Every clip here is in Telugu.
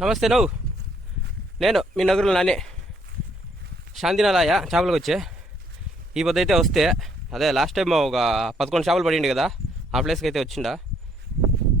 నమస్తే నేను మీ నగరంలో నానే శాంతినాలయ చేపలకు వచ్చే ఈ పొద్దు అయితే వస్తే అదే లాస్ట్ టైం ఒక 11 చేపలు పడింది కదా, ఆ ప్లేస్కి అయితే వచ్చిండా.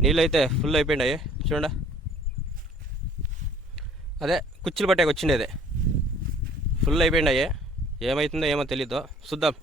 నీళ్ళు అయితే ఫుల్ అయిపోయినాయి చూడండి. అదే కుచ్చులు పట్టాక వచ్చిండేది ఫుల్ అయిపోయినాయి. ఏమవుతుందో ఏమో తెలీదు, చూద్దాం.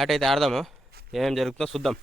ఏటైతే ఆడదాము, ఏం జరుగుతుందో చూద్దాం.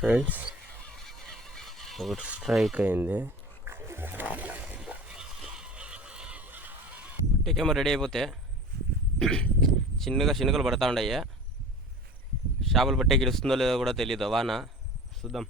ఫ్రెండ్స్, ఒకటి స్ట్రైక్ అయింది. పట్టేకేమో రెడీ అయిపోతే చిన్నగా చినుకలు పడతా ఉన్నాయి. చేపలు పట్టేకి ఇస్తుందో లేదో కూడా తెలియదు, వాన. చూద్దాం.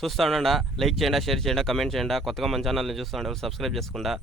చూస్తూ ఉండండి. లైక్ చేయండి, షేర్ చేయండి, కమెంట్ చేయండి. కొత్తగా మన ఛానల్ని చూస్తూ ఉండాలి, సబ్స్క్రైబ్ చేసుకుండా.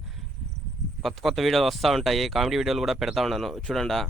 కొత్త వీడియోలు వస్తూ ఉంటాయి, కామెడీ వీడియోలు కూడా పెడతా ఉన్నాను, చూడండి.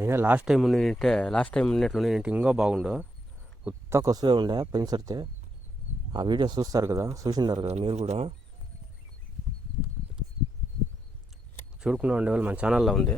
అయినా లాస్ట్ టైం ఉన్నట్లు ఉండింటే ఇంకా బాగుండు. ఉత్త కసువే ఉండే పెంచరితే. ఆ వీడియో చూసిండారు కదా మీరు కూడా. చూడుకున్నా ఉండేవాళ్ళు మన ఛానల్లో ఉంది,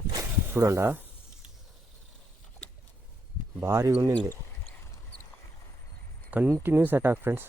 చూడండి. భారీ ఉండింది, కంటిన్యూస్ అటాక్ ఫ్రెండ్స్.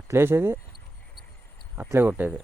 అట్లేసేది అట్లే కొట్టేది.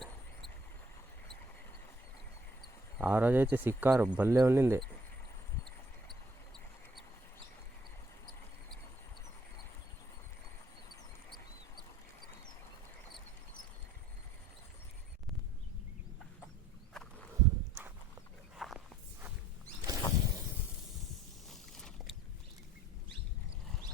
ఆ రోజైతే సిక్కారు భలే ఉండింది.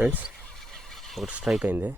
ఫ్రెండ్స్, ఒకటి స్ట్రైక్ అయింది.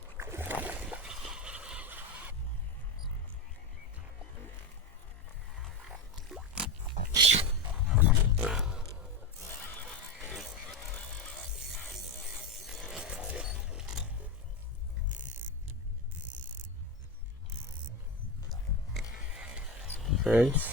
ఫ్రెండ్స్,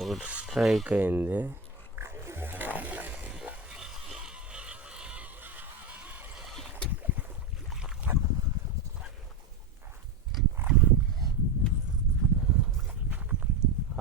ఒకటి స్ట్రైక్ అయింది.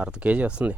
అర్ధ కేజీ వస్తుంది.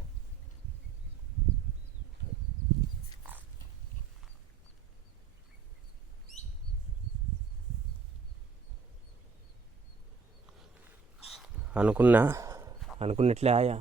అనుకున్నట్లే ఆయా,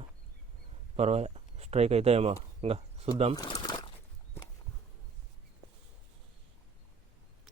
పర్వాలే. స్ట్రైక్ అయితే ఏమో, ఇంకా చూద్దాం.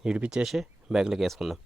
ఇడిపించేసి బ్యాగ్లోకి వేసుకుందాం.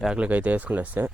బ్యాగ్లోకి అయితే వేసుకునేస్తే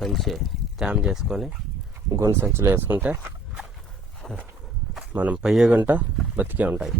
సంచి ట్యామ్ చేసుకొని గొంతు సంచిలో వేసుకుంటే మనం పయ్యే గంట బతికే ఉంటాయి.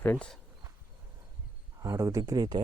ఫ్రెండ్స్, అడుగు దగ్గర అయితే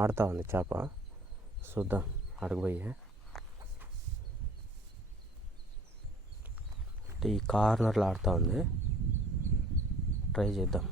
ఆడుతూ ఉంది చేప. చూద్దాం అడుగు పోయి. అంటే ఈ కార్నర్లో ఆడుతూ ఉంది. ట్రై చేద్దాం,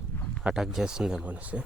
అటాక్ చేస్తుందేమో అనేసి.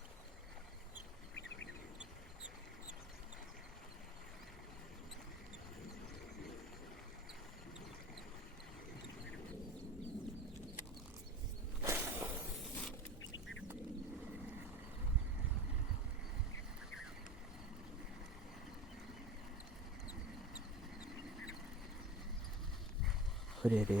రే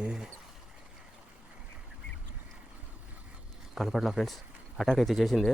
కనపడలా ఫ్రెండ్స్. అటాక్ అయితే చేసింది,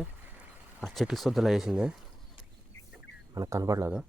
ఆ చెట్లు సొద్దులా చేసింది, మనకు కనపడలేదు.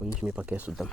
కొంచెం ఈ పక్కే చూద్దాం.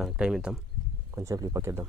నాకు టైం ఇద్దాం, కొంచెం ఈ పక్కేద్దాం.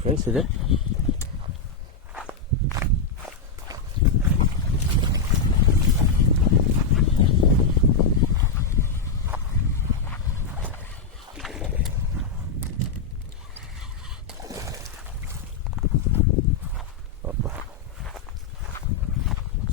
ఫ్రెండ్స్ ఇది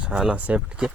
చాలా సేపటికి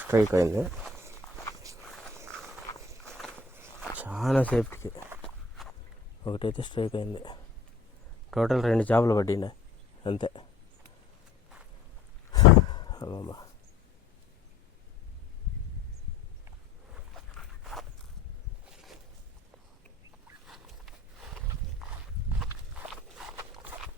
స్ట్రైక్ అయింది. చాలా సేపటికి ఒకటైతే స్ట్రైక్ అయింది. టోటల్ 2 చేపలు పట్టినాయి అంతే. అమ్మమ్మ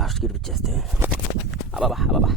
లాస్ట్కి ఇడిపించేస్తే అబాబా అబాబా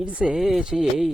ఇడిసే చెయ్యి.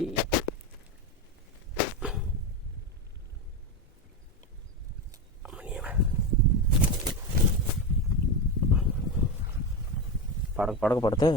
పడక పడితే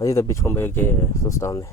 అది తప్పించుకొని పోయి చూస్తూ ఉంది.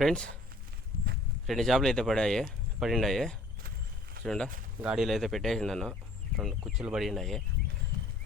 ఫ్రెండ్స్ 2 చేపలు అయితే పడినాయి చూడండి. గాడీలో అయితే పెట్టేసిండాను, 2 కుచ్చులు పడినాయి.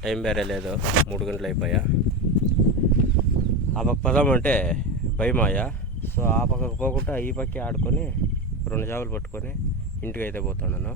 టైం వేరే లేదు, 3 గంటలు అయిపోయా. ఆ పక్క పదామంటే భయమాయా. సో ఆ పక్కకు పోకుండా ఈ పక్కే ఆడుకొని 2 చేపలు పట్టుకొని ఇంటికి అయితే పోతున్నాను.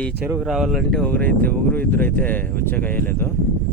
ఈ చెరువుకు రావాలంటే ఒకరు ఇద్దరు అయితే వచ్చాక అయ్యలేదు.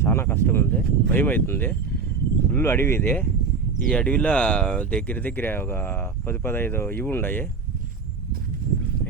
చాలా కష్టం ఉంది, భయం అవుతుంది. ఫుల్ అడవి ఇది. ఈ అడవిలో దగ్గర ఒక 10-15 ఇవి ఉన్నాయి.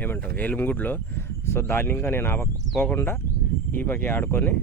ఏమంటావు ఎలుముగుడ్లో. సో దాన్ని ఇంకా నేను పోకుండా ఈ పక్క ఆడుకొని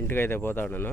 ఇంటికైతే పోతా ఉన్నాను.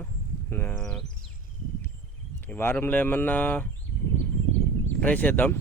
ఈ వారంలో ఏమన్నా ట్రై చేద్దాం.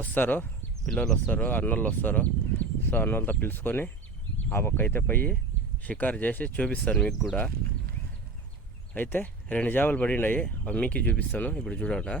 వస్తారో పిల్లలు వస్తారో అన్నోళ్ళు వస్తారో, సో అన్నోళ్ళతో పిలుచుకొని ఆ పక్క అయితే పోయి షికారు చేసి చూపిస్తాను మీకు కూడా. అయితే 2 చేపలు పడినాయి, అవి మీకు చూపిస్తాను. ఇప్పుడు చూడండి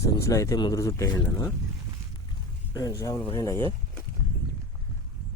సంచిలో అయితే ముదురు చుట్టేయండాను. 2 చేపలు పడినాయి.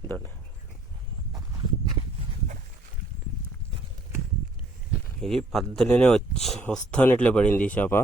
చూడండి, ఇది పద్దనే వస్తానట్లే పడింది ఈ చేప.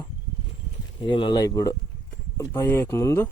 ఇది మళ్ళీ ఇప్పుడు పయ్యేక ముందు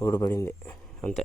ఒకటి పడింది అంతే.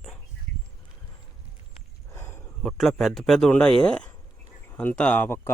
ఒట్లా పెద్ద ఉన్నాయి, అంతా ఆ పక్క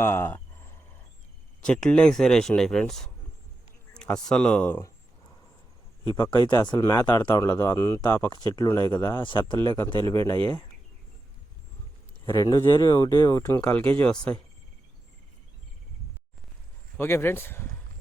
చెట్లే సేరేసిండాయి ఫ్రెండ్స్. అస్సలు ఈ పక్క అయితే అసలు మేత ఆడుతూ ఉండదు, అంతా ఆ పక్క చెట్లు ఉన్నాయి కదా, చెత్తలేక అంత వెళ్ళిపోయినాయి. 2 చేరి 1.25 kg వస్తాయి. ఓకే ఫ్రెండ్స్,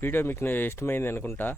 వీడియో మీకు ఇష్టమైంది అనుకుంటా.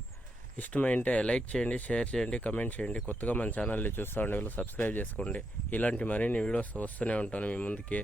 ఇష్టమైంటే లైక్ చేయండి, షేర్ చేయండి, కమెంట్ చేయండి. కొత్తగా మన ఛానల్ని చూస్తూ ఉండే వాళ్ళు సబ్స్క్రైబ్ చేసుకోండి. ఇలాంటి మరిన్ని వీడియోస్ వస్తూనే ఉంటాను మీ ముందుకి.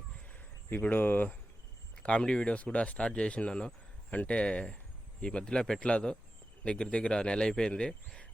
ఇప్పుడు కామెడీ వీడియోస్ కూడా స్టార్ట్ చేసినాను. అంటే ఈ మధ్యలో పెట్టలేదు, దగ్గర నెల అయిపోయింది.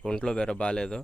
ఒంట్లో వేరే బాగాలేదు,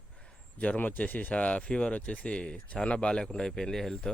జ్వరం వచ్చేసి ఫీవర్ వచ్చేసి చాలా బాగాలేకుండా అయిపోయింది హెల్త్.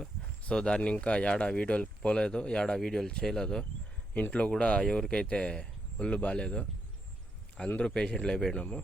సో దాన్ని ఇంకా వీడియోలు పోలేదు, వీడియోలు చేయలేదు. ఇంట్లో కూడా ఎవరికైతే ఒళ్ళు బాగాలేదు, అందరూ పేషెంట్లు అయిపోయినాము.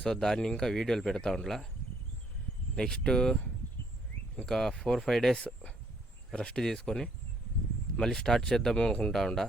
సో దాన్ని ఇంకా వీడియోలు పెడతా ఉండలా. నెక్స్ట్ ఇంకా 4-5 days రెస్ట్ తీసుకొని మళ్ళీ స్టార్ట్ చేద్దాము అనుకుంటా ఉండా.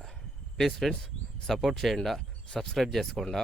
ప్లీజ్ ఫ్రెండ్స్ సపోర్ట్ చేయండి, సబ్స్క్రైబ్ చేసుకోండి.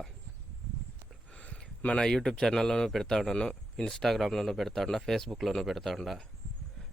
మన యూట్యూబ్ ఛానల్లోనూ పెడతా ఉన్నాను, ఇన్స్టాగ్రామ్లోనూ పెడతా ఉండా, ఫేస్బుక్లోనూ పెడతా ఉండా.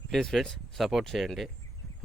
ప్లీజ్ ఫ్రెండ్స్ సపోర్ట్ చేయండి.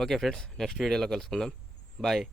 ఓకే ఫ్రెండ్స్, నెక్స్ట్ వీడియోలో కలుసుకుందాం. బాయ్.